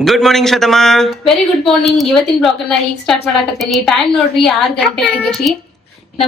Good morning ಶ್ವೇತಮ್ಮ. Very good morning. ಇವತ್ತಿನ blog ಅನ್ನ ಈಗ ಸ್ಟಾರ್ಟ್ ಮಾಡಾಕತ್ತೀನಿ. ಟೈಮ್ ನೋಡ್ರಿ 6 ಗಂಟೆ ಆಗೈತಿ.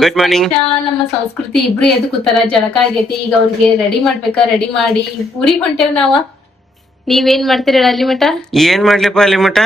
Good morning. ನಮ್ಮ ಸಂಸ್ಕೃತಿ ಇಬ್ರು ಎದ್ದು ಕೂತಾರ, ಜಳಕ ಆಗೈತಿ. ಈಗ ಅವ್ರಿಗೆ ರೆಡಿ ಮಾಡ್ಬೇಕಾ, ರೆಡಿ ಮಾಡಿ ಊರಿಗೆ ಹೊಂಟೇವ್ ನಾವ. ನೀವೇನ್ ಮಾಡ್ತೀರ ಅಲ್ಲಿ ಮಟ? ಏನ್ ಮಾಡ್ಲಿಪ್ಪ ಅಲ್ಲಿ ಮಟ?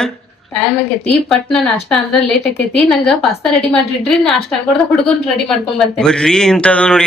ಟೈಮ್ ಆಗೈತಿ. ಪಟ್ನ ನಾಷ್ಟ ಅಂದ್ರ ಲೇಟ್ ಆಕೈತಿ. ನಂಗ ಪಾಸ್ತಾ ರೆಡಿ ಮಾಡಿಡ್ರಿ, ನಾಷ್ಟ ಅನ್ಕೊಡ್ದ ಹುಡುಗನ್ ರೆಡಿ ಮಾಡ್ಕೊಂಡ್ ಬರ್ತೇನೆ. ಬರ್ರಿ ಇಂತದ ನೋಡಿ,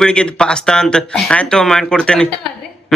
ಬೆಳಿಗ್ಗೆ ಪಾಸ್ತಾ ಅಂತ. ಆಯ್ತು ಮಾಡ್ಕೊಡ್ತೇನೆ.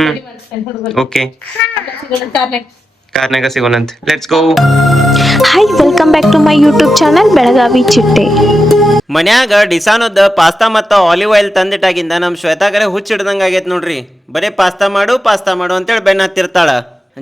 ರೆಡಿ ಮಾಡಿಸ್ತೇನೆ ಹುಡುಗನ್. ಓಕೆ, ಕಾರ್ನಾಗ ಸಿಗೋಣಂತ. Let's go. Hi, welcome back to my YouTube channel Belagavi Chitte. ಮನ್ಯಾಗ ಡಿಸಾನೋದ ಪಾಸ್ತಾ ಮತ್ತ ಆಲಿವ್ ಆಯಿಲ್ ತಂದಿಟ್ಟಾಗಿಂದ ನಮ್ ಶ್ವೇತಾಗರೆ ಹುಚ್ಚಿಡ್ದಂಗ ಆಗೈತ್ ನೋಡ್ರಿ. ಬರೀ ಪಾಸ್ತಾ ಮಾಡು ಅಂತೇಳಿ ಬೆನ್ನ ಹತ್ತಿರ್ತಾಳ.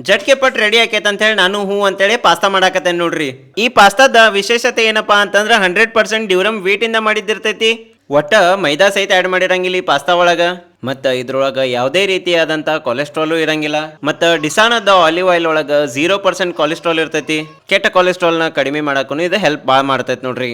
ಜಟ್ಕೆ ಪಟ್ ರೆಡಿ ಆಕೇತ್ ಅಂತ ಹೇಳಿ ನಾನು ಹೂ ಅಂತೇಳಿ ಪಾಸ್ತಾ ಮಾಡಾಕತ್ತೇನ್ ನೋಡ್ರಿ. ಈ ಪಾಸ್ತಾದ ವಿಶೇಷತೆ ಏನಪ್ಪಾ ಅಂತಂದ್ರ 100% ಡ್ಯೂರಮ್ ವೀಟ್ ಇಂದ ಮಾಡಿದ್ದಿರ್ತೈತಿ. ಒಟ್ಟ ಮೈದಾ ಸಹಿತ ಆಡ್ ಮಾಡಿರಂಗಿಲ್ಲ ಈ ಪಾಸ್ತಾ ಒಳಗ. ಮತ್ತ ಇದ್ರೊಳಗ ಯಾವುದೇ ರೀತಿಯಾದಂತ ಕೊಲೆಸ್ಟ್ರಾಲು ಇರಂಗಿಲ್ಲ. ಮತ್ತ ಡಿಸಾನದ ಆಲಿವ್ ಆಯಿಲ್ ಒಳಗ 0% ಕೊಲೆಸ್ಟ್ರಾಲ್ ಇರ್ತೈತಿ. ಕೆಟ್ಟ ಕೊಲೆಸ್ಟ್ರಾಲ್ ನ ಕಡಿಮೆ ಮಾಡಾಕು ಇದು ಹೆಲ್ಪ್ ಬಾಳ ಮಾಡ್ತೈತಿ ನೋಡ್ರಿ.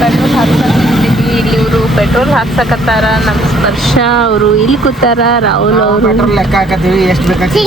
ಪೆಟ್ರೋಲ್ ಹಾಕ್ಸಕತ್ತೀವಿ. ಇಲ್ಲಿ ಇವರು ಪೆಟ್ರೋಲ್ ಹಾಕ್ಸಕತ್ತಾರ. ನಮ್ ಸ್ಪರ್ಶ ಅವರು ಇಲ್ಲಿ ಕೂತಾರ. ರಾಹುಲ್ ಅವರು ಲೆಕ್ಕ ಹಾಕತ್ತೀವಿ ಎಷ್ಟು ಬೇಕಾಗ್ತದೆ.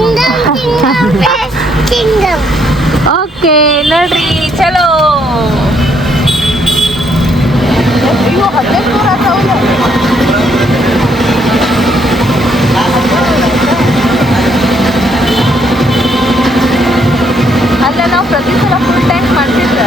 ಓಕೆ ನೋಡ್ರಿ, ಚಲೋ. ಅಲ್ಲ, ನಾವು ಪ್ರತಿ ಸಲ ಫುಲ್ ಟ್ಯಾಂಕ್ ಮಾಡ್ತಿದ್ರ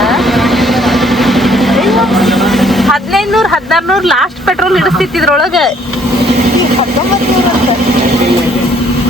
1500 1600 ಲಾಸ್ಟ್ ಪೆಟ್ರೋಲ್ ಇಡಿಸ್ತಿತ್ತು ಇದ್ರೊಳಗ.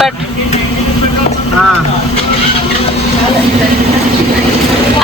ಬಟ್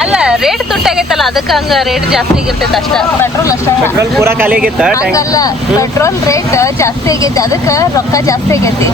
ಅಲ್ಲ, ರೇಟ್ ತುಟ್ಟಾಗೈತಲ್ಲ, ಅದಕ್ಕೆ ಹಂಗ ರೇಟ್ ಜಾಸ್ತಿ ಆಗಿರ್ತೈತೆ ಅಷ್ಟ. ಪೆಟ್ರೋಲ್ ಅಷ್ಟ ಪೆಟ್ರೋಲ್ ಪೂರಾ ಖಾಲಿ ಆಗೈತ. ಹಂಗಲ್ಲ, ಪೆಟ್ರೋಲ್ ರೇಟ್ ಜಾಸ್ತಿ ಆಗೈತಿ, ಅದಕ್ಕೆ ರೊಕ್ಕ ಜಾಸ್ತಿ ಆಗೈತಿ.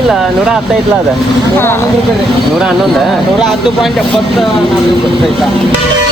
ಇಲ್ಲ 115 ಅದ. 111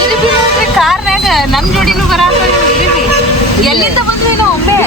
ಇರಿಬಿ ನೋಡ್ರಿ, ಕಾರ್ನ್ಯಾಗ ನಮ್ ಜೋಡಿನೂ ಬರಾಕ ಇರಿಬಿ. ಎಲ್ಲಿಂದ ಬಂದ್ವಿ ನಾವು ಒಮ್ಮೆ?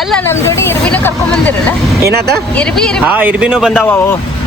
ಅಲ್ಲ, ನಮ್ ಜೋಡಿ ಇರ್ಬಿನ ಕರ್ಕೊಂಡ್ ಬಂದಿರಲ್ಲ. ಏನಾದ? ಇರ್ಬಿ ಹಾ, ಇರ್ಬಿನೂ ಬಂದಾವ.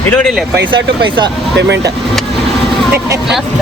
ಇಲ್ಲಿ ನೋಡಿಲ್ಲ, ಪೈಸಾ ಟು ಪೈಸಾ ಪೇಮೆಂಟ್. ಮಸ್ತ್.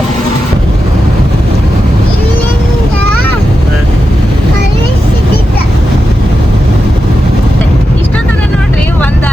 ಇಷ್ಟೊತ್ತನ ನೋಡ್ರಿ, ಒಂದ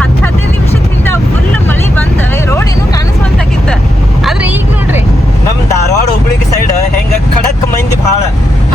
10-15 ನಿಮಿಷದಿಂದ ಫುಲ್ ಮಳಿ ಬಂದ ರೋಡ್ ಏನು ಕಾಣಿಸ್ವಂತಾಗಿತ್ತ. ಆದ್ರೆ ಈಗ ನೋಡ್ರಿ, ನಮ್ ಧಾರವಾಡ ಹುಬ್ಳಿಗೆ ಸೈಡ್ ಹೆಂಗ ಖಡಕ್ ಮಂದಿ ಭಾಳ,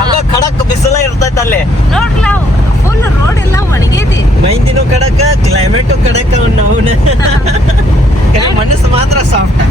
ಹಂಗ ಖಡಕ್ ಬಿಸಿಲ ಇರ್ತೈತ ಅಲ್ಲಿ. ನೋಡ್ಲ ಫುಲ್ ರೋಡ್ ಎಲ್ಲ ಒಣಗೈತಿ. ಮಂದಿನೂ ಕಡಕ, ಕ್ಲೈಮೇಟು ಕಡಕ. ಮನಸ್ಸು ಮಾತ್ರ ಸಾಫ್ಟ್.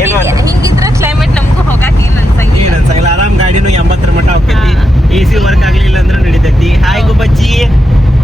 ಏನ್ ಮಾಡ್ತೀವಿ? ಹಿಂಗಿದ್ರ ಕ್ಲೈಮೇಟ್ ನಮಗೂ ಹೋಗಾಕ ಏನ್ ಅನ್ಸಂಗಿಲ್ಲ. ಆರಾಮ್ ಗಾಡಿನೂ 80 ಮಟ್ಟ ಹೋಗ್ತೈತಿ. AC ವರ್ಕ್ ಆಗ್ಲಿಲ್ಲ ಅಂದ್ರೆ ನಡಿತೈತಿ. ಹಾಯ್ ಗುಬ್ಬಚ್ಚಿ.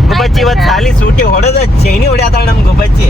ಗುಬ್ಬಚ್ಚಿ ಇವತ್ ಸಾಲಿ ಸೂಟಿ ಹೊಡೆದ ಚೈನಿ ಹೊಡ್ಯಾತಾಳ ನಮ್ ಗುಬ್ಬಚ್ಚಿ.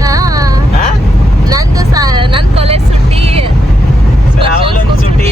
ನನ್ ಕಾಲೇಜ್ ಸುಟ್ಟಿ, ರಾಹುಲ್ ಸುಟಿ,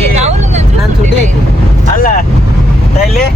ನನ್ ಸುಟಿ. ಅಲ್ಲ ತೈಲೆ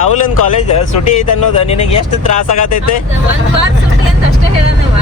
ರಾಹುಲ್ ಕಾಲೇಜ್ ಸುಟಿ ಐತೆ ಅನ್ನೋದು ನಿನಗೆ ಎಷ್ಟು ತ್ರಾಸ ಆಗತೈತೆ? ಒಂದ್ ವಾರ ಸುಟ್ಟಿ ಅಂತ ಅಷ್ಟೇ ಹೇಳನವ.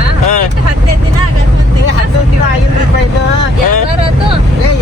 15 ದಿನ ಆಗತ್ತೆ. 15 ದಿನ ಆಗಿಲ್ರಿಪ್ಪ ಇದು.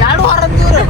2 ವಾರ ಅಂತೀವ್ರು.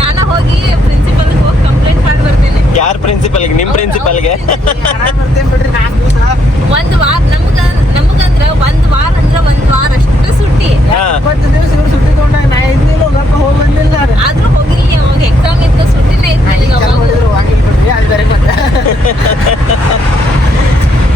ನಾನ ಹೋಗಿ ಪ್ರಿನ್ಸಿಪಲ್ ಹೋಗಿ ಕಂಪ್ಲೇಂಟ್ ಮಾಡಿ ಬರ್ತೇನೆ. ಯಾರ ಪ್ರಿನ್ಸಿಪಲ್ಗೆ? ನಿಮ್ ಪ್ರಿನ್ಸಿಪಲ್ಗೆ? ಆರಾಮ್ ಬರ್ತೇನೆ ಬಿಡ್ರಿ. 4 ದಿವಸ ಒಂದ್ ವಾರ ನಮಗಂದ್ರ ಒಂದ್ ವಾರ ಅಂದ್ರ ಒಂದ್ ವಾರ ಅಷ್ಟೇ ಸುಟ್ಟಿ. 20 ದಿವಸ ಇವ್ರು ಸುಟ್ಟಿ ತಗೊಂಡಾಗ ನಾ ಇದ್ನಿಲ್ಲ, ಹೋಗಪ್ಪ ಹೋಗಿ ಬಂದಿಲ್ಲ. ಆದ್ರೂ ಹೋಗಿಲ್ಲ. ಅವಾಗ ಎಕ್ಸಾಮ್ ಇತ್ತು, ಸುಟ್ಟಿನೇ ಇತ್ತು. ಆಗಿಲ್ಲ ಬಿಡ್ರಿ, ಅದು ಬೇರೆ ಮತ್ತೆ.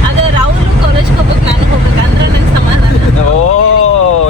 ಅದೇ ರಾಹುಲ್ ಕಾಲೇಜ್ ಹೋಗ್ಬೇಕು, ನಾನು ಹೋಗ್ಬೇಕು ಅಂದ್ರ ನಂಗೆ ಸಮಾಧಾನ. ಓ,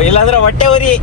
ಇಲ್ಲಾಂದ್ರ ಹೊಟ್ಟೆ ಉರಿ.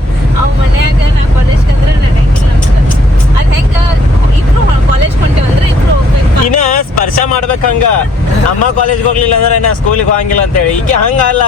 ಅವ್ ಮನ್ಯಾಗ ನಾ ಕಾಲೇಜ್ ಅಂದ್ರೆ ನಡೆಯಂಗಿಲ್ಲ ಅಂತ. ಅದ್ ಹೆಂಗ ಇಬ್ರು ಕಾಲೇಜ್ ಹೊಂಟೇವಂದ್ರೆ ಇಬ್ರು ಹೋಗ್ಬೇಕು. ಇನ್ನ ಸ್ಪರ್ಶ ಮಾಡ್ಬೇಕಂಗ. ಅಮ್ಮ ಕಾಲೇಜ್ಗೆ ಹೋಗ್ಲಿಲ್ಲ ಅಂದ್ರೆ ನಾ ಸ್ಕೂಲಿಗೆ ಹೋಗಂಗಿಲ್ಲ ಅಂತ ಹೇಳಿ. ಈಕೆ ಹಂಗ ಅಲ್ಲ,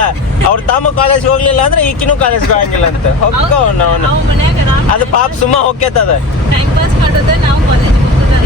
ಅವ್ರ ತಮ್ಮ ಕಾಲೇಜ್ ಹೋಗ್ಲಿಲ್ಲ ಅಂದ್ರೆ ಈಕಿನೂ ಕಾಲೇಜ್ಗೆ ಹೋಗಂಗಿಲ್ಲ ಅಂತ. ಹೋಗ್ಕೋ ಅವನು. ಅವ್ ಮನ್ಯಾಗ ಅದು ಪಾಪ ಸುಮ್ಮ ಹೋಗ್ಯತದ. ಟೈಮ್ ಪಾಸ್ ಮಾಡೋದೇ ನಾವು ಕಾಲೇಜ್ ಹೋಗೋದಲ್ಲ.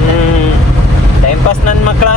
ಟೈಮ್ ಪಾಸ್ ನನ್ ಮಕ್ಕಳ.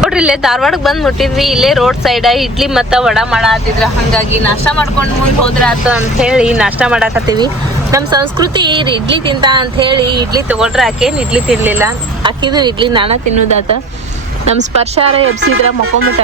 ನೋಡ್ರಿ, ಇಲ್ಲೇ ಧಾರವಾಡಕ್ಕೆ ಬಂದ್ ಮುಟ್ಟಿದ್ವಿ. ಇಲ್ಲೇ ರೋಡ್ ಸೈಡ್ ಇಡ್ಲಿ ಮತ್ತ ವಡಾ ಮಾಡಾತಿದ್ರ. ಹಂಗಾಗಿ ನಾಷ್ಟಾ ಮಾಡ್ಕೊಂಡು ಮುಂದೆ ಹೋದ್ರ ಆತ ಅಂತ ಹೇಳಿ ನಾಷ್ಟಾ ಮಾಡಾಕತ್ತೀವಿ. ನಮ್ಮ ಸಂಸ್ಕೃತಿ ಇಡ್ಲಿ ತಿಂತ ಅಂತ ಹೇಳಿ ಇಡ್ಲಿ ತಗೊಂಡ್ರೆ ಆಕೇನ್ ಇಡ್ಲಿ ತಿನ್ಲಿಲ್ಲ. ಆಕಿದು ಇಡ್ಲಿ ನಾನ ತಿನ್ನೋದಾತ. ನಮ್ಮ ಸ್ಪರ್ಶಾರ ಎಬ್ಸಿದ್ರ ಮಕ್ಕೊಂಬಿಟ್ಟ.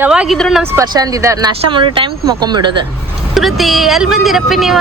ಯಾವಾಗಿದ್ರು ನಮ್ಮ ಸ್ಪರ್ಶ ಅಂದಿದ ನಾಷ್ಟಾ ಮಾಡೋ ಟೈಮ್ ಮಕ್ಕೊಂಬಿಡೋದು. ಸಂಸ್ಕೃತಿ ಎಲ್ಲಿ ಬಂದಿರಪ್ಪಿ ನೀವ?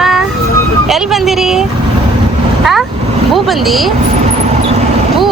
ಎಲ್ಲಿ ಬಂದಿರಿ? ಹೂ ಬಂದಿ? ಹೂ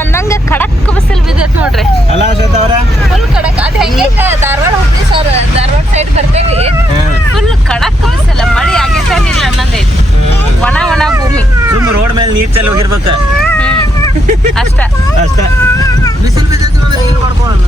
ಒಂದಂಗ ಖಡಕ್ ಬಿಸಿಲ್ ಬಿದ್ದೈತ್ ನೋಡ್ರಿ. ಅಲ್ಲ ಶ್ವೇತ ಅವರ, ಫುಲ್ ಖಡಕ್. ಅದ್ ಹೆಂಗೆ ಧಾರವಾಡ ಹೋಗ್ತೀವಿ ಸರ್, ಧಾರವಾಡ ಸೈಡ್ ಬರ್ತೇವಿ, ಫುಲ್ ಖಡಕ್ ಬಿಸಿಲ್ಲ. ಮಳಿ ಆಗೈತೇನಿಲ್ಲ ಅನ್ನೋದೈತಿ. ಒಣ ಭೂಮಿ. ಸುಮ್ ರೋಡ್ ಮೇಲೆ ನೀರ್ ಚೆಲ್ಲಿ ಹೋಗಿರ್ಬೇಕ ಅಷ್ಟ. ಬಿಸಿಲು ಬಿದ್ದೈತಿ ಅಂದ್ರೆ ಏನ್ ಮಾಡ್ಕೊಳ್ಳಲ್ಲ.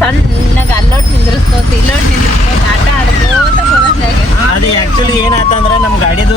ಸಣ್ಣಗ ಅಲ್ಲೋಟ್ ನಿಂದ್ರಿಸ್ಕೋತ ಇಲ್ಲೋಟ್ ನಿಂದ್ರಿಸ್ಕೋತ ಆಟ ಆಡ್ಕೋತ ಹೋದಂಗಾಗೈತಿ. ಅದು ಆಕ್ಚುಲಿ ಏನಾಯ್ತಂದ್ರ ನಮ್ ಗಾಡಿದು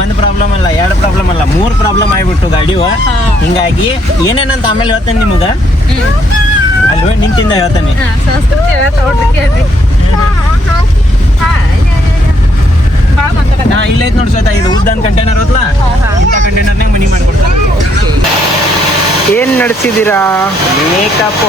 ಒಂದ್ ಪ್ರಾಬ್ಲಮ್ ಅಲ್ಲ, 2 ಪ್ರಾಬ್ಲಮ್ ಅಲ್ಲ, 3 ಪ್ರಾಬ್ಲಮ್ ಆಗ್ಬಿಟ್ಟು ಗಾಡಿವ. ಹಿಂಗಾಗಿ ಏನೇನಂತ ಆಮೇಲೆ ಹೇಳ್ತೇನೆ ನಿಮಗ, ಅಲ್ವೇ ನಿಂತಿಂದ ಹೇಳ್ತೇನೆ. ಸಂಸ್ಕೃತಿ ತಗೊಳ್ರಿ ಕೇಳ್ರಿ. ಇಲ್ಲ ಐತ್ ನೋಡಿ ಶ್ವೇತಾ, ಇದು ಉದ್ದನ್ ಕಂಟೈನರ್ ಹೋದ್ಲಾ, ಇಂಥ ಕಂಟೈನರ್ನಾಗ ಮನಿ ಮಾಡ್ಕೊಡ್ತಾರೆ. ಏನ್ ನಡೆಸಿದೀರಾ? ಮೇಕಪ್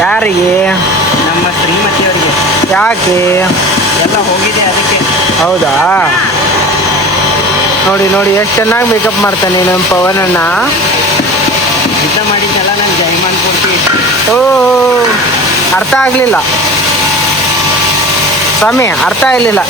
ಯಾರಿಗೆ? ನಮ್ಮ ಶ್ರೀಮತಿಯವರಿಗೆ. ಯಾಕೆ? ಎಲ್ಲ ಹೋಗಿದೆ ಅದಕ್ಕೆ. ಹೌದಾ? ನೋಡಿ ನೋಡಿ ಎಷ್ಟು ಚೆನ್ನಾಗಿ ಮೇಕಪ್ ಮಾಡ್ತಾನೆ ನಮ್ಮ ಪವನ್ ಅಣ್ಣ. ಯುದ್ಧ ಮಾಡಿದ್ದೆಲ್ಲ ನಾನು ಜೈಮಾನ್ ಕೊಡ್ತೀವಿ. ಓ, ಅರ್ಥ ಆಗ್ಲಿಲ್ಲ ಸ್ವಾಮಿ, ಅರ್ಥ ಆಗ್ಲಿಲ್ಲ.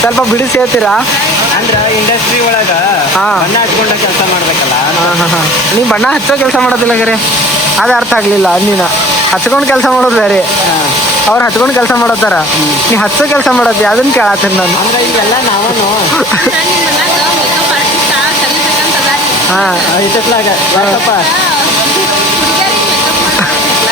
ಸ್ವಲ್ಪ ಬಿಡಿಸಿ ಹೇಳ್ತೀರಾ? ಅಂದ್ರ ಇಂಡಸ್ಟ್ರಿ ಒಳಗ ಹಾ. ಬಣ್ಣ ಹಚ್ಕೊಂಡ ಕೆಲಸ ಮಾಡ್ಬೇಕಲ್ಲ. ನೀವು ಬಣ್ಣ ಹಚ್ಚೋ ಕೆಲಸ ಮಾಡೋದಿಲ್ಲ ಗರೆ, ಅದು ಅರ್ಥ ಆಗ್ಲಿಲ್ಲ. ನೀನು ಹಚ್ಕೊಂಡು ಕೆಲಸ ಮಾಡೋದು ಬೇರೆ, ಅವ್ರು ಹಚ್ಕೊಂಡು ಕೆಲಸ ಮಾಡೋತಾರ, ನೀ ಹಚ್ಚೋ ಕೆಲಸ ಮಾಡೋದು ಅದನ್ನ ಕೇಳತ್ತೀನಿ ನಾನು. ಅಂದ್ರೆ ಇವೆಲ್ಲ ನಾವನು ಹಾಂ, ಇತ್ತಲಾಗ ಯಾಕಪ್ಪ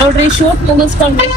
ನೋಡ್ರಿ ಶೂಟ್ ಮುಗಿಸ್ಕೊಂಡ್ವಿ.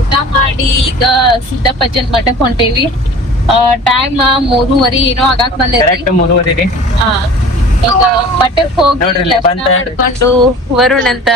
ಊಟ ಮಾಡಿ ಈಗ ಸಿದ್ದಪ್ಪಜ್ಜನ್ ಮಠಕ್ ಹೊಂಟೇವಿ. ಟೈಮ್ 3:30 ಏನೋ ಆಗಾಕ್ ಬಂದೈತಿ. ಕರೆಕ್ಟ್ 3:30 ರೀ. ಹಾ, ಈಗ ಮಠಕ್ ಹೋಗಿ ನೋಡ್ರಿ ಇಲ್ಲಿ ದರ್ಶನ ಬಂತ. ಮಾಡ್ಕೊಂಡು ವರುಣ್ ಅಂತ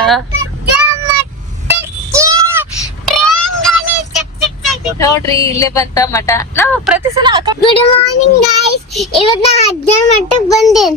ನೋಡ್ರಿ ಇಲ್ಲೇ ಬಂತ ಮಠ. ನಾವು ಪ್ರತಿ ಸಲ ಗುಡ್ ಮಾರ್ನಿಂಗ್ ಗೈಸ್, ಇವತ್ತು ನಾ ಅಜ್ಜನ ಮಠಕ್ಕೆ ಬಂದೇನ್.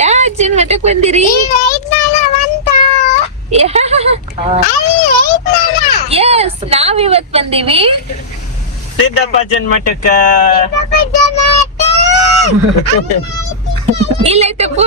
ಯಾ ಅಜ್ಜನ್ ಮಠಕ್ ಬಂದಿರಿ? ಎಸ್, ನಾವ್ ಇವತ್ ಬಂದೀವಿ ಸಿದ್ದಪ್ಪಜ್ಜನ್ ಮಠಕ್ಕ. ಇಲ್ಲ ಐತಪ್ಪ,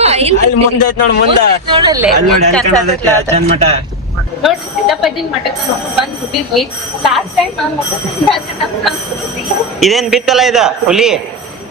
ಅಲ್ಲಿ ಮುಂದೆ ಐತ್ ನೋಡ್, ಮುಂದ ನೋಡಲ್ಲೇ ಅಲ್ಲಿ ನೋಡಿ ಅಲ್ಲಿ ಕಾಣತೈತೆ ಅಜ್ಜನ್ ಮಠ. ನೋಡ್ರಿ ಸಿದ್ದಪ್ಪಜ್ಜನ್ ಮಠಕ್ಕೆ ಬಂದ್ಬಿಟ್ಟಿದ್ವಿ. ಲಾಸ್ಟ್ ಟೈಮ್ ಇದೇನ್ ಬಿತ್ತಲ್ಲ ಇದು ಹುಲಿ.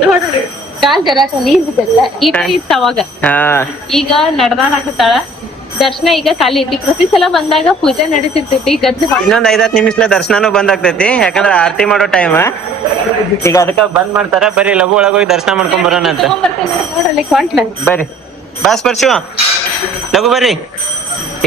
ನೋಡ್ರಿ ಕಾಲ್ ಜರಾಕ ನೀರ್ ಬಿದ್ದಲ್ಲ, ಈಗ ಇತ್ತು ಅವಾಗ. ಹಾ, ಈಗ ನಡ್ದಾಡಕತ್ತಾಳ. ದರ್ಶನ ಈಗ ಖಾಲಿ ಐತಿ. ಪ್ರತಿ ಸಲ ಬಂದಾಗ ಪೂಜೆ ನಡೀತಿರ್ತೈತಿ. ಗದ್ದೆ ಇನ್ನೊಂದ್ 5-10 ನಿಮಿಷ ದರ್ಶನನೂ ಬಂದ್ ಆಗ್ತೈತಿ, ಯಾಕಂದ್ರ ಆರತಿ ಮಾಡೋ ಟೈಮ್ ಈಗ ಅದಕ್ಕ ಬಂದ್ ಮಾಡ್ತಾರ. ಬರ್ರಿ ಲಘು ಒಳಗ್ ಹೋಗಿ ದರ್ಶನ ಮಾಡ್ಕೊಂಡ್ ಬರೋಣ ಅಂತ. ನೋಡಲ್ಲಿ ಕೊಂಟ್ಲ ಬರ್ರಿ ಬಾಸ್ ಪರ್ಶು, ಲಘು ಬರ್ರಿ.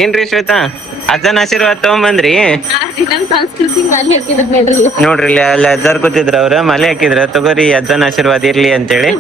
ಏನ್ರಿ ಶ್ವೇತಾ, ಅಜ್ಜನ ಆಶೀರ್ವಾದ ತಗೊಂಬಂದ್ರಿ? ನಮ್ ಸಂಸ್ಕೃತಿ ಅಲ್ಲಿ ಹಾಕಿದ್ರು ನೋಡ್ರಿ. ನೋಡ್ರಿ ಇಲ್ಲಿ ಅಲ್ಲಿ ಅಜ್ಜಾರ್ ಕೂತಿದ್ರ, ಅವ್ರ ಮಲೆ ಹಾಕಿದ್ರ, ತಗೋರಿ ಅಜ್ಜನ ಆಶೀರ್ವಾದ ಇರ್ಲಿ ಅಂತೇಳಿ.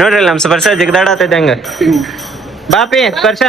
ನೋಡ್ರಿ ನಮ್ ಸ್ಪರ್ಶ ಜಿಗದಾಡತ್ತೈತೆ. ಬಾಪಿ ಸ್ಪರ್ಶ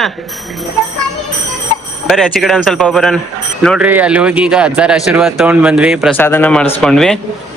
ಬರ್ರಿ ಆಚೆ ಕಡೆ ಒಂದ್ ಸ್ವಲ್ಪ ಬರೋಣ. ನೋಡ್ರಿ ಅಲ್ಲಿ ಹೋಗಿ ಈಗ ಅಜ್ಜಾರ ಆಶೀರ್ವಾದ ತಗೊಂಡ್ ಬಂದ್ವಿ, ಪ್ರಸಾದನ ಮಾಡಿಸ್ಕೊಂಡ್ವಿ.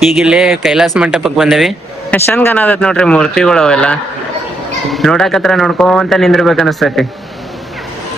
ಈಗ ಇಲ್ಲಿ ಕೈಲಾಸ ಮಂಟಪಕ್ ಬಂದೇವಿ. ಎಷ್ಟ್ ಚಂದ ಕಾಣತೈತ್ ನೋಡ್ರಿ ಮೂರ್ತಿಗಳು ಅವೆಲ್ಲ. ನೋಡಕತ್ರ ನೋಡ್ಕೊಂತ ನಿಂದಿರ್ಬೇಕು ಅನಸ್ತೈತಿ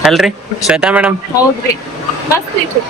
ಅಲ್ರಿ ಶ್ವೇತಾ ಮೇಡಮ್? ಹೌದ್ರಿ, ಮಸ್ತ್ ಐತಿ.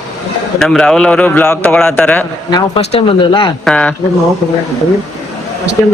ನಮ್ ರಾಹುಲ್ ಅವರು ಬ್ಲಾಗ್ ತಗೊಳತಾರ. ನಾವು ಫಸ್ಟ್ ಟೈಮ್ ಬಂದಿಲ್ಲ. ಹಾ,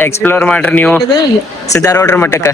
ಎಕ್ಸ್ಪ್ಲೋರ್ ಮಾಡ್ರಿ ನೀವು ಸಿದ್ದಾರೋಡ್ರ ಮಠಕ್ಕ.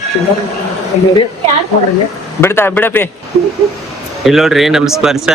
ಬಿಡಪಿ ಇಲ್ಲಿ ನೋಡ್ರಿ ನಮ್ ಸ್ಪರ್ಶ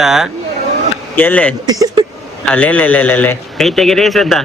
ಎಲ್ಲೇ ಅಲ್ಲೇ ಕೈ ತೆಗಿರಿ ಶ್ವೇತಾ.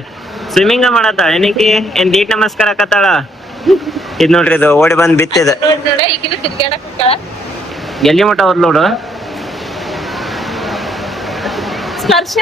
ಸ್ವಿಮ್ಮಿಂಗ್ ಮಾಡತ್ತ ಏನಕ್ಕೆ? ಏನ್ ದೀಟ್ ನಮಸ್ಕಾರ ಹಾಕತ್ತಾಳ? ಇದ್ ನೋಡ್ರಿ, ಇದು ಓಡಿ ಬಂದ್ ಬಿತ್ತಿದ. ನೋಡ ಈಗಿನ ತಿರ್ಗಾಡಕ್ ಹೋಗ್ತಾಳ. ಎಲ್ಲಿ ಮಠ ಹೋದ್ ನೋಡು. ಸ್ಪರ್ಶ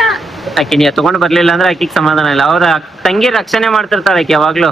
ಆಕಿ ನೀ ತಗೊಂಡ್ ಬರ್ಲಿಲ್ಲ ಅಂದ್ರೆ ಆಕಿಗ್ ಸಮಾಧಾನ ಇಲ್ಲ. ಅವ್ರ ತಂಗಿ ರಕ್ಷಣೆ ಮಾಡ್ತಿರ್ತಾಳ ಆಕಿ ಯಾವಾಗ್ಲೂ.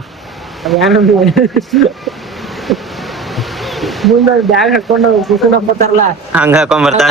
ಮುಂದೆ ಬ್ಯಾಗ್ ಹಾಕೊಂಡು ಕುತ್ಕೊಂಡು ಹೋಗ್ತಾರಲ್ಲ, ಹಂಗ ಹಾಕೊಂಡ್ ಬರ್ತಾಳ.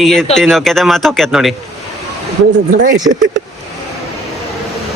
ಈಗ ತಿನ್ ಹೊಕ್ಯತೆ ಮತ್ ಹೊಕ್ಯತ್ ನೋಡಿ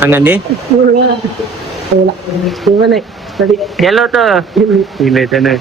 ಹಂಗಂದಿ. ಎಲ್ಲೋತು ಇಲ್ಲೈತೇನೆ.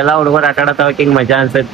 ಎಲ್ಲ ಹುಡುಗರು ಆಟ ಆಡತಾವ, ಹಿಂಗ್ ಮಜಾ ಅನ್ಸತ್.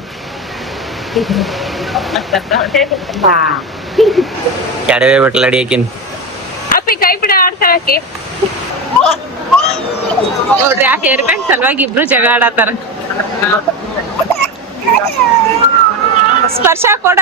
ಕೆಡವೆ ಬಿಟ್ಲ ಅಡಿಯಕಿನ್. ಅಪ್ಪಿ ಕೈ ಬಿಡ ಆಡ್ತಾಳಕಿ. ನೋಡ್ರಿ ಆ ಹೇರ್ ಬ್ಯಾಂಡ್ ಸಲುವಾಗಿ ಇಬ್ರು ಜಗಳ ಆಡತಾರ. ಸ್ಪರ್ಶ ಕೊಡ.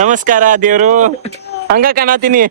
ನಮಸ್ಕಾರ ದೇವ್ರು. ಹಂಗ ಕಾಣತೀನಿ.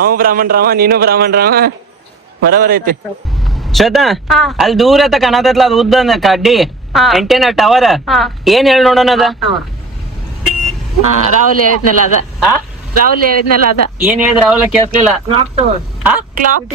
ಅವ ಬ್ರಾಹ್ಮಣ ರಾಮ, ನೀನು ಬ್ರಾಹ್ಮಣ ರಾಮ, ಬರಬರ ಐತಿ. ಶ್ವೇತಾ, ಹಾ. ಅಲ್ಲಿ ದೂರ ಅಂತ ಕಾಣತೈತ್ಲ, ಅದು ಉದ್ದ ಕಡ್ಡಿ ಹಾ. ಎಂಟೇನ ಟವರ್. ಹಾ. ಏನ್ ಹೇಳಿ ನೋಡೋಣ ಅದ. ರಾಹುಲ್ ಹೇಳಿದ್ನಲ್ಲ ಅದ. ಆ? ರಾಹುಲ್ ಹೇಳಿದ್ನಲ್ಲ ಅದ. ಏನ್ ಹೇಳಿದ್ರ ಅವಲ್ಲ ಕೇಳಿಸ್ಲಿಲ್ಲ. ಕ್ಲಾಕ್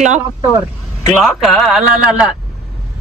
ಕ್ಲಾಕ್ ಅಲ್ಲ ಅಲ್ಲ ಅಲ್ಲ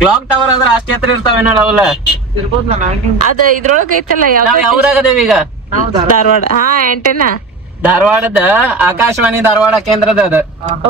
ಕ್ಲಾಕ್ ಟವರ್ ಅಂದ್ರೆ ಅಷ್ಟೇ ಹತ್ರ ಇರ್ತಾವೆ ನೋಡವಲ್ಲ. ಇರ್ಬೋದ್ಲ ನಾನು ಅದ ಇದ್ರೊಳಗ ಐತಲ್ಲ ನಾವ್ ಯಾವ್ದು ಯಾವ್ರಾಗದೇವಿ ಈಗ? ಧಾರವಾಡ ಆಂಟೆನಾ. ಧಾರವಾಡದ ಆಕಾಶವಾಣಿ ಧಾರವಾಡ ಕೇಂದ್ರದ ಅದ.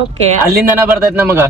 ಓಕೆ ಅಲ್ಲಿಂದನ ಬರ್ತೈತಿ ನಮಗ.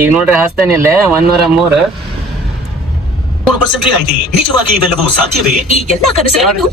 ಈಗ ನೋಡ್ರಿ ಹಾಸ್ತೇನೆ ಇಲ್ಲೇ 103 3% ರಿಯಾಯಿತಿ. ನಿಜವಾಗಿ ಇವೆಲ್ಲವೂ ಸಾಧ್ಯವೇ? ಈ ಎಲ್ಲಾ ಕನಸುಗಳನ್ನು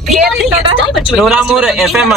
103 FM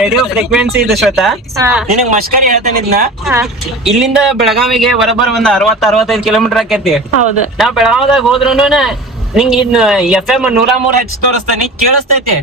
ರೇಡಿಯೋ ಫ್ರೀಕ್ವೆನ್ಸಿ ಇದು ಶ್ವೇತಾ. ನಿನಗ್ ಮಷ್ಕರಿ ಹೇಳ್ತೇನಿದ್ನ, ಇಲ್ಲಿಂದ ಬೆಳಗಾವಿಗೆ ಬರೋಬ್ಬರ ಒಂದ್ 60-65 ಕಿಲೋಮೀಟರ್ ಆಕೈತಿ. ಹೌದು. ನಾವ್ ಬೆಳಗಾವದಾಗ ಹೋದ್ರು ನಿಂಗ್ ಇನ್ FM 103 ಹೆಚ್ಚು ತೋರಿಸ್ತಾನೆ, ಕೇಳಿಸ್ತೈತಿ.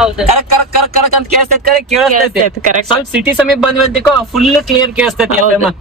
ಹೌದು. ಕರಕ್ ಕರಕ್ ಕರಕ್ ಕರಕ್ ಅಂತ ಕೇಳಿಸ್ತೈತಿ, ಕೇಳಿಸ್ತೈತಿ. ಕೇಳಿಸ್ತೈತಿ, correct. ಸ್ವಲ್ಪ ಸಿಟಿ ಸಮೀಪ ಬಂದ್ವಂತಿಕೋ ಫುಲ್ ಕ್ಲಿಯರ್ ಕೇಳಿಸ್ತೈತಿ ಹೌದು. FM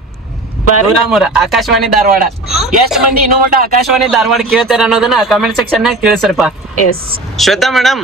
103 ಆಕಾಶವಾಣಿ ಧಾರವಾಡ. ಎಷ್ಟ್ ಮಂದಿ ಇನ್ನೂ ಮಟ್ಟ ಆಕಾಶವಾಣಿ ಧಾರವಾಡ ಕೇಳ್ತಾರ ಅನ್ನೋದನ್ನ ಕಮೆಂಟ್ ಸೆಕ್ಷನ್ ನಾಗ ತಿಳಿಸ್ರಪ್ಪ. ಎಸ್. ಶ್ವೇತಾ ಮೇಡಮ್,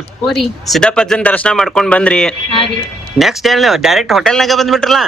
ಸಿದ್ದಪ್ಪಜ್ಜನ್ ದರ್ಶನ ಮಾಡ್ಕೊಂಡ್ ಬಂದ್ರಿ. ನೆಕ್ಸ್ಟ್ ಏನ್ ಡೈರೆಕ್ಟ್ ಹೋಟೆಲ್ನಾಗ ಬಂದ್ಬಿಟ್ರಲ್ಲ.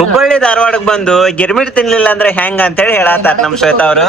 ಹುಬ್ಬಳ್ಳಿ ಧಾರವಾಡಕ್ ಬಂದು ಗಿರ್ಮಿಟ್ ತಿನ್ಲಿಲ್ಲ ಅಂದ್ರೆ ಹೆಂಗ ಅಂತ ಹೇಳಿ ಹೇಳತ್ತಾರ ನಮ್ ಶ್ವೇತಾ ಅವರು.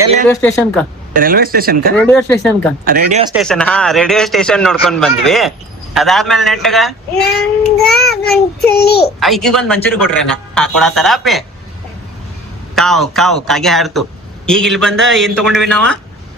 ರೇಡಿಯೋ ಸ್ಟೇಷನ್ ಕ ರೈಲ್ವೆ ಸ್ಟೇಷನ್ ರೇಡಿಯೋ ಸ್ಟೇಷನ್ ಕ ರೇಡಿಯೋ ಸ್ಟೇಷನ್. ಹಾ, ರೇಡಿಯೋ ಸ್ಟೇಷನ್ ನೋಡ್ಕೊಂಡ್ ಬಂದ್ವಿ. ಅದಾದ್ಮೇಲೆ ನೆಟ್ಟಾಗ ನಂಗ ಮಂಚೂರಿ ಈಗ ಒಂದ್ ಮಂಚೂರಿ ಕೊಟ್ರೇನ ಕೊಡತಾರ ಅಪ್ಪೆ. ಕಾಗೆ ಹಾಡ್ತು. ಈಗ ಇಲ್ಲಿ ಬಂದ ಏನ್ ತಗೊಂಡ್ವಿ ನಾವ?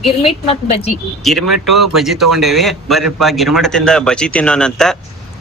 ಗಿರ್ಮಿಟ್ ಮತ್ ಬಜ್ಜಿ. ಗಿರ್ಮಿಟ್ಟು ಬಜ್ಜಿ ತಗೊಂಡೇವಿ. ಬರ್ರಿಪ್ಪ ಗಿರ್ಮಿಟ್ ತಿಂದ ಬಜ್ಜಿ ತಿನ್ನೋನಂತ.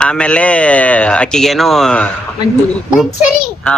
ಆಮೇಲೆ ಆಕಿಗೇನು ಮಂಚೂರಿ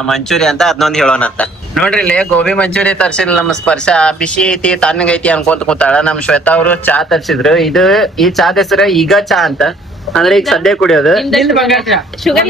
ಮಂಚೂರಿ ಅಂತ ಅದನ್ನೊಂದ್ ಹೇಳೋಣಂತ. ನೋಡ್ರಿ ಇಲ್ಲಿ ಗೋಬಿ ಮಂಚೂರಿ ತರ್ಸಿಲ್ಲ ನಮ್ಮ ಸ್ಪರ್ಶ. ಬಿಸಿ ಐತಿ ತಣ್ಣಗೈತಿ ಅನ್ಕೊಂತ ಕೂತಾಳ. ನಮ್ ಶ್ವೇತಾ ಅವರು ಚಾ ತರ್ಸಿದ್ರು. ಈ ಚಾದ ಹೆಸರು ಈಗ ಚಾ ಅಂತ, ಅಂದ್ರೆ ಈಗ ಸದ್ಯ ಕುಡಿಯೋದು. ಬಂಗಾರ ಚಾ, ಶುಗರ್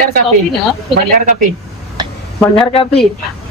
ಬಂಗಾರ ಕಾಪಿ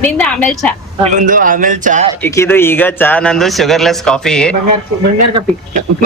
ನಿಂದ ಆಮೇಲೆ ಚಾ. ಒಂದು ಆಮೇಲೆ ಚಾ, ಇಕಿದು ಈಗ ಚಾ, ನಂದು ಶುಗರ್ಲೆಸ್ ಕಾಫಿ. ಬಂಗಾರ ಕಾಪಿ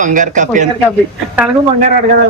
ಬಂಗಾರ ಕಾಫಿ ಅಂತ ಕಾಪಿ. ನನಗೂ ಬಂಗಾರ ಅಡ್ಗದ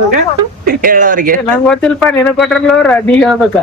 ಹೇಳೋರಿಗೆ. ನಂಗ್ ಗೊತ್ತಿಲ್ಪ, ನೀನು ಕೊಟ್ರಲ್ಲ ಅವ್ರ ನೀ ಹೇಳ್ಬೇಕ.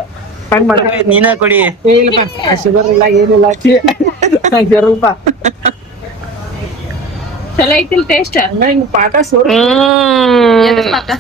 ಹಂಗ್ ಮಾಡ ನೀನ ಕುಡಿ. ಇಲ್ಲಪ್ಪ, ಶುಗರ್ ಇಲ್ಲ ಏನಿಲ್ಲ ಸ್ವಲ್ಪ ಚಲೋ ಐತಿಲ್ ಟೇಸ್ಟ್. ಹಿಂಗ್ ಪಾಕ ಸೋರ್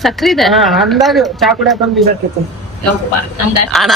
ಸಕ್ರಿದ ಅಂದಾಗ ಚಾ ಕುಡಿಯಕ್ ಬಂದ್ ಇದಾಕೈತಿ. ಅಣ್ಣ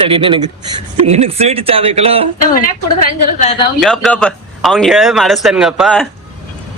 ತಡಿ, ನಿನಗ್ ಸ್ವೀಟ್ ಚಾ ಬೇಕಲ್ಲ. ನಮ್ಮ ಮನ್ಯಾಗ ಕುಡಿದ್ರ ಹಂಗಿರದ. ಗಪ್ ಅವಂಗ ಹೇಳಿ ಮಾಡಿಸ್ತೇನ್ ಗಪ್ಪ.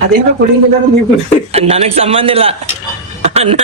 ಅದೇನೋ ಕುಡಿಲಿಲ್ಲ ನೀವ್ ಕುಡಿ. ನನಗ್ ಸಂಬಂಧ ಇಲ್ಲ ಅಣ್ಣ.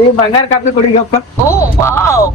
ಈ ಬಂಗಾರ ಕಾಪಿ ಕುಡಿಗಪ್ಪ. Oh wow,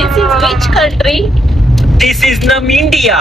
this is which country? This is ನಮ್ ಇಂಡಿಯಾ.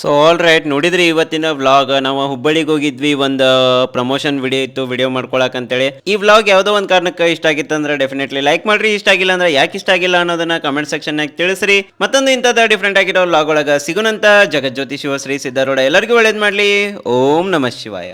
ಸೊ ಆಲ್ ರೈಟ್, ನೋಡಿದ್ರಿ ಇವತ್ತಿನ ವ್ಲಾಗ್. ನಾವು ಹುಬ್ಬಳ್ಳಿಗೆ ಹೋಗಿದ್ವಿ, ಒಂದು ಪ್ರಮೋಷನ್ ವಿಡಿಯೋ ಇತ್ತು, ವಿಡಿಯೋ ಮಾಡ್ಕೊಳಕ್ ಅಂತೇಳಿ. ಈ ವ್ಲಾಗ್ ಯಾವುದೋ ಒಂದು ಕಾರಣಕ್ಕೆ ಇಷ್ಟ ಆಗಿತ್ತು ಅಂದ್ರೆ ಡೆಫಿನೆಟ್ಲಿ ಲೈಕ್ ಮಾಡ್ರಿ. ಇಷ್ಟ ಆಗಿಲ್ಲ ಅಂದ್ರೆ ಯಾಕೆ ಇಷ್ಟ ಆಗಿಲ್ಲ ಅನ್ನೋದನ್ನ ಕಮೆಂಟ್ ಸೆಕ್ಷನ್ ನಾಗ ತಿಳಿಸ್ರಿ. ಮತ್ತೊಂದು ಇಂಥದ್ದು ಡಿಫ್ರೆಂಟ್ ಆಗಿರೋ ವ್ಲಾಗ್ ಒಳಗ ಸಿಗುನಂತ. ಜಗಜ್ಯೋತಿ ಶಿವಶ್ರೀ ಸಿದ್ದಾರೂಢ ಎಲ್ಲರಿಗೂ ಒಳ್ಳೇದ್ ಮಾಡ್ಲಿ. ಓಂ ನಮಃ ಶಿವಾಯ.